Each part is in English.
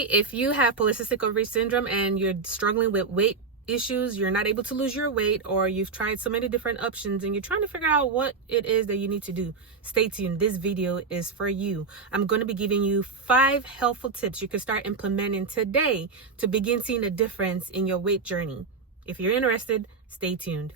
say if you have polycystic ovary syndrome and you're struggling with weight issues, you're not able to lose your weight, or you've tried so many different options and you're trying to figure out what it is that you need to do, stay tuned. This video is for you. I'm going to be giving you 5 helpful tips you can start implementing today to begin seeing a difference in your weight journey. If you're interested, stay tuned.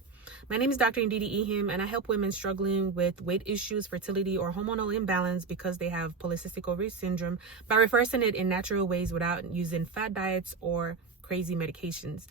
My name is Dr. Ndidi Ehim, and I help women struggling with weight issues, fertility, or hormonal imbalance because they have polycystic ovary syndrome by reversing it in natural ways without using fad diets or crazy medications.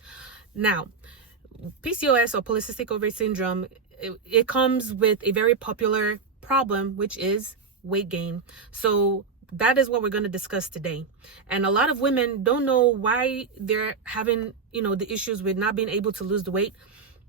Now, PCOS or polycystic ovary syndrome, it comes with a very popular problem, which is weight gain. So that is what we're going to discuss today. And a lot of women don't know why they're having, the issues with not being able to lose the weight.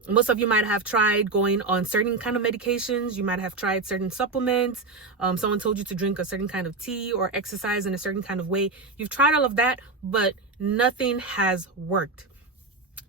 Most of you might have tried going on certain kind of medications. You might have tried certain supplements. Someone told you to drink a certain kind of tea or exercise in a certain kind of way. You've tried all of that, but nothing has worked.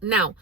Now,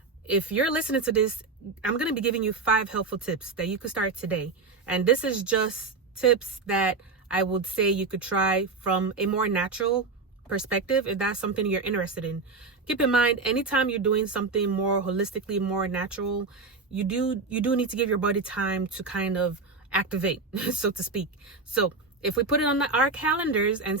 if you're listening to this, I'm going to be giving you 5 helpful tips that you could start today. And this is just tips that I would say you could try from a more natural perspective if that's something you're interested in. Keep in mind, anytime you're doing something more holistically, more natural, you do need to give your body time to kind of activate, so to speak. So if we put it on our calendars and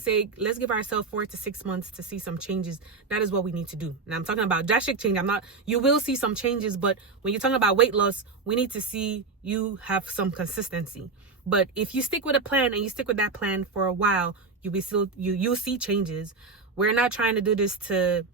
say, let's give ourselves 4 to 6 months to see some changes, that is what we need to do. Now, I'm talking about drastic change. You will see some changes, but when you're talking about weight loss, we need to see you have some consistency. But if you stick with a plan and you stick with that plan for a while, you'll see changes. We're not trying to do this to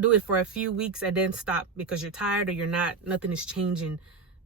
do it for a few weeks and then stop because you're tired or nothing is changing.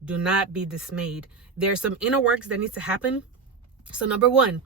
Do not be dismayed. There's some inner works that needs to happen. So number 1,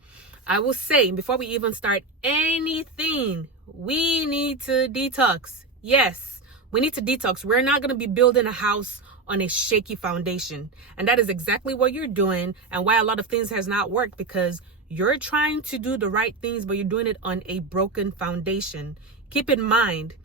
I will say before we even start anything, we need to detox. Yes, we need to detox. We're not going to be building a house on a shaky foundation. And that is exactly what you're doing and why a lot of things has not worked, because you're trying to do the right things, but you're doing it on a broken foundation. Keep in mind,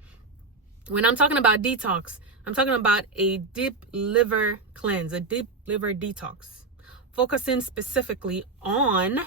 when I'm talking about detox, I'm talking about a deep liver cleanse, a deep liver detox, focusing specifically on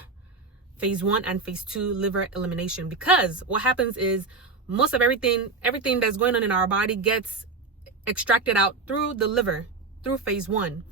phase 1 and phase 2 liver elimination. Because what happens is most of everything that's going on in our body gets extracted out through the liver, through phase 1.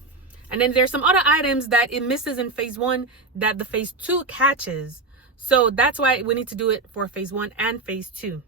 And then there's some other items that it misses in phase 1 that the phase 2 catches. So that's why we need to do it for phase 1 and phase 2.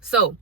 So,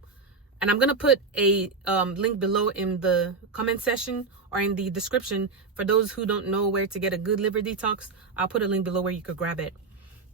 and I'm going to put a link below in the comment section or in the description for those who don't know where to get a good liver detox. I'll put a link below where you could grab it.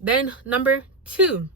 Then number 2,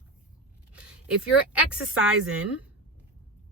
if you're exercising,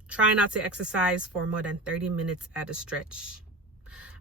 try not to exercise for more than 30 minutes at a stretch.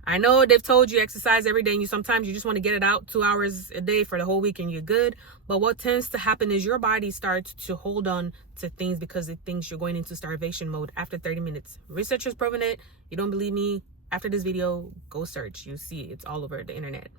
I know they've told you exercise every day and sometimes you just want to get it out 2 hours a day for the whole week and you're good. But what tends to happen is your body starts to hold on to things because it thinks you're going into starvation mode after 30 minutes. Research has proven it. You don't believe me? After this video, go search. You see it's all over the internet.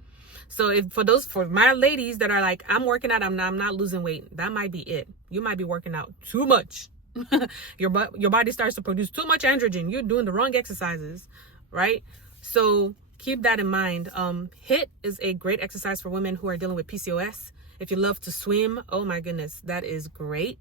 So for my ladies that are like, I'm working out, I'm not losing weight, that might be it. You might be working out too much. Your body starts to produce too much androgen. You're doing the wrong exercises, right? So keep that in mind. HIIT is a great exercise for women who are dealing with PCOS. If you love to swim, oh my goodness, that is great.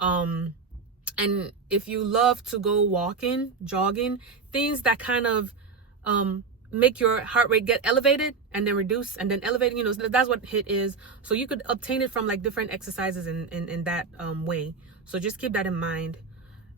And if you love to go walking, jogging, things that kind of make your heart rate get elevated and then reduce and then elevate, that's what HIIT is. So you could obtain it from like different exercises in that way. So just keep that in mind.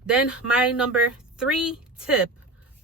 Then my number 3 tip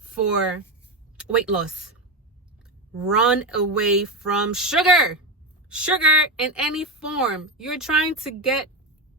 for weight loss: run away from sugar in any form. You're trying to get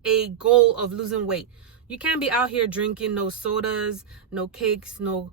a goal of losing weight. You can't be out here drinking no sodas, no cakes, no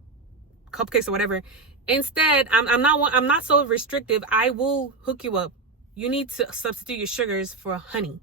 cupcakes or whatever. Instead, I'm not so restrictive. I will hook you up. You need to substitute your sugars for honey,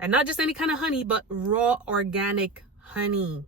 and not just any kind of honey, but raw organic honey.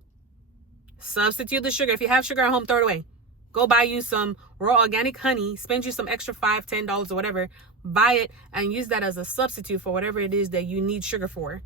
Substitute the sugar. If you have sugar at home, throw it away. Go buy you some raw organic honey, spend you some extra $5, $10 or whatever, buy it and use that as a substitute for whatever it is that you need sugar for.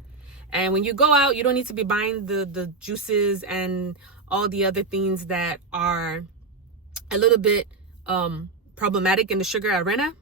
And when you go out, you don't need to be buying the juices and all the other things that are a little bit problematic in the sugar arena.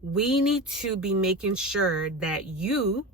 We need to be making sure that you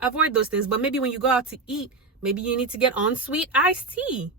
avoid those things. But maybe when you go out to eat, Maybe you need to get on sweet iced tea.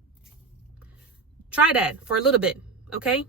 Try that for a little bit, okay?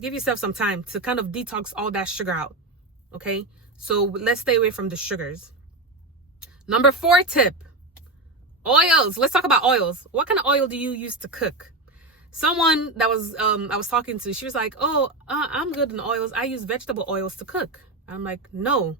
Give yourself some time to kind of detox all that sugar out, okay? So let's stay away from the sugars. Number 4 tip, oils. Let's talk about oils. What kind of oil do you use to cook? Someone that was I was talking to, she was like, oh, I'm good in oils. I use vegetable oils to cook. I'm like, no,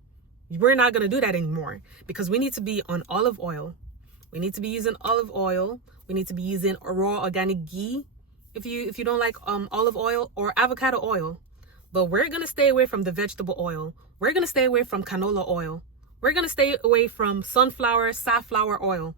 we're not going to do that anymore, because we need to be on olive oil. We need to be using olive oil. We need to be using raw organic ghee if you don't like olive oil, or avocado oil. But we're going to stay away from the vegetable oil. We're going to stay away from canola oil. We're going to stay away from sunflower, safflower oil.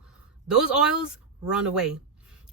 Those oils, run away.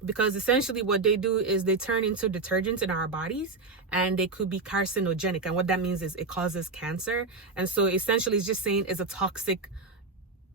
Because essentially what they do is they turn into detergents in our bodies, and they could be carcinogenic. And what that means is it causes cancer. And so essentially it's just saying it's a toxic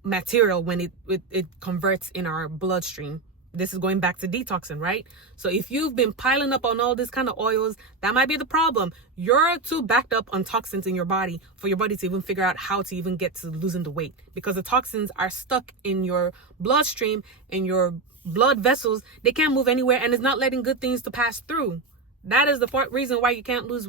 material when it converts in our bloodstream. This is going back to detoxing, right? So if you've been piling up on all this kind of oils, that might be the problem. You're too backed up on toxins in your body for your body to even figure out how to even get to losing the weight, because the toxins are stuck in your bloodstream, in your blood vessels. They can't move anywhere, and it's not letting good things to pass through. That is the reason why you can't lose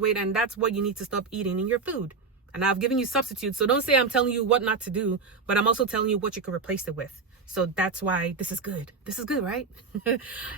weight, and that's what you need to stop eating in your food. And I've given you substitutes, so don't say I'm telling you what not to do, but I'm also telling you what you can replace it with. So that's why this is good. This is good, right?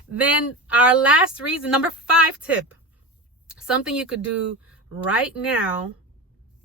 Then our last reason, number 5 tip, something you could do right now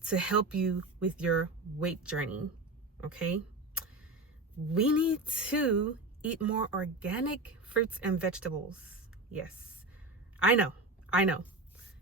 to help you with your weight journey, okay? We need to eat more organic fruits and vegetables. Yes, I know.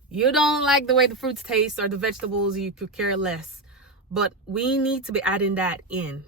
You don't like the way the fruits taste or the vegetables, you could care less. But we need to be adding that in.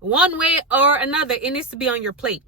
One way or another, it needs to be on your plate.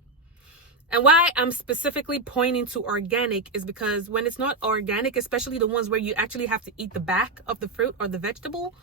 And why I'm specifically pointing to organic is because when it's not organic, especially the ones where you actually have to eat the back of the fruit or the vegetable,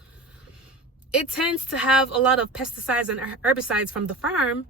it tends to have a lot of pesticides and herbicides from the farm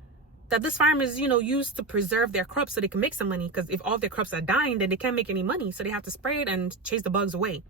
that this farm is, used to preserve their crops so they can make some money. Because if all their crops are dying, then they can't make any money. So they have to spray it and chase the bugs away.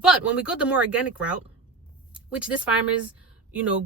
But when we go the more organic route, which this farmers,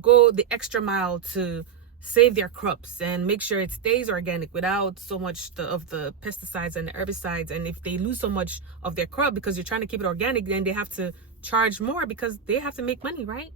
go the extra mile to save their crops and make sure it stays organic without so much of the pesticides and the herbicides. And if they lose so much of their crop because you're trying to keep it organic, then they have to charge more because they have to make money, right?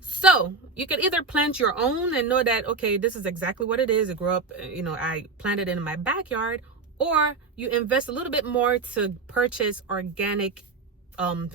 So you can either plant your own and know that, okay, this is exactly what it is. It grew up, I planted it in my backyard, or you invest a little bit more to purchase organic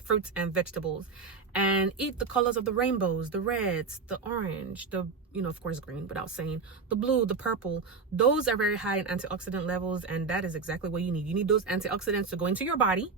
fruits and vegetables and eat the colors of the rainbows, the reds, the orange, the, of course, green, without saying, the blue, the purple. Those are very high in antioxidant levels, and that is exactly what you need. You need those antioxidants to go into your body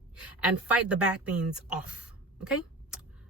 and fight the bad things off, okay?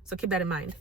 So keep that in mind.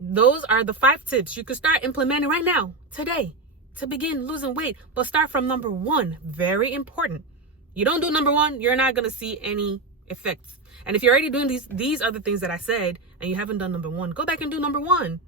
Those are the 5 tips you could start implementing right now, today, to begin losing weight. But start from number 1, very important. You don't do number 1, you're not going to see any effects. And if you're already doing these other things that I said, and you haven't done number 1, go back and do number 1.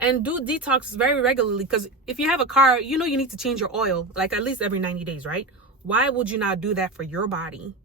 And do detox very regularly, because if you have a car, you need to change your oil, like at least every 90 days, right? Why would you not do that for your body?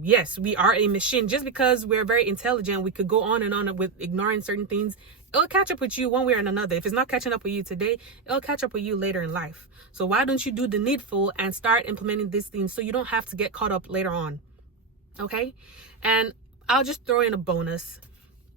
Yes, we are a machine. Just because we're very intelligent, we could go on and on with ignoring certain things. It'll catch up with you one way or another. If it's not catching up with you today, it'll catch up with you later in life. So why don't you do the needful and start implementing these things so you don't have to get caught up later on? Okay? And I'll just throw in a bonus,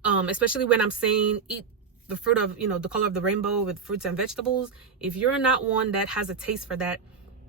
especially when I'm saying eat the fruit of, the color of the rainbow with fruits and vegetables. If you're not one that has a taste for that,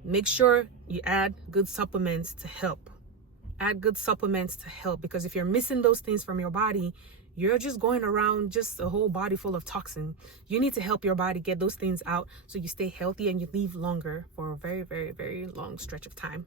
make sure you add good supplements to help. Add good supplements to help, because if you're missing those things from your body, you're just going around just a whole body full of toxin. You need to help your body get those things out so you stay healthy and you live longer for a very, very, very long stretch of time.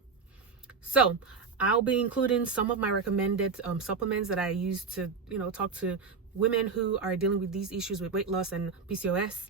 So I'll be including some of my recommended supplements that I use to, talk to women who are dealing with these issues with weight loss and PCOS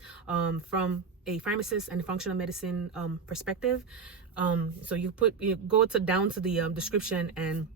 from a pharmacist and functional medicine perspective. So you go down to the description and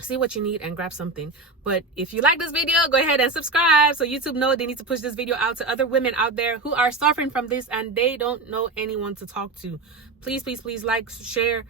see what you need and grab something. But if you like this video, go ahead and subscribe so YouTube know they need to push this video out to other women out there who are suffering from this and they don't know anyone to talk to. Please, please, please like, share.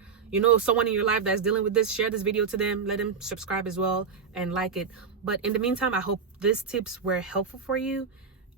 Someone in your life that's dealing with this, share this video to them. Let them subscribe as well and like it. But in the meantime, I hope these tips were helpful for you.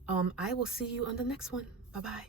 I will see you on the next one. Bye-bye.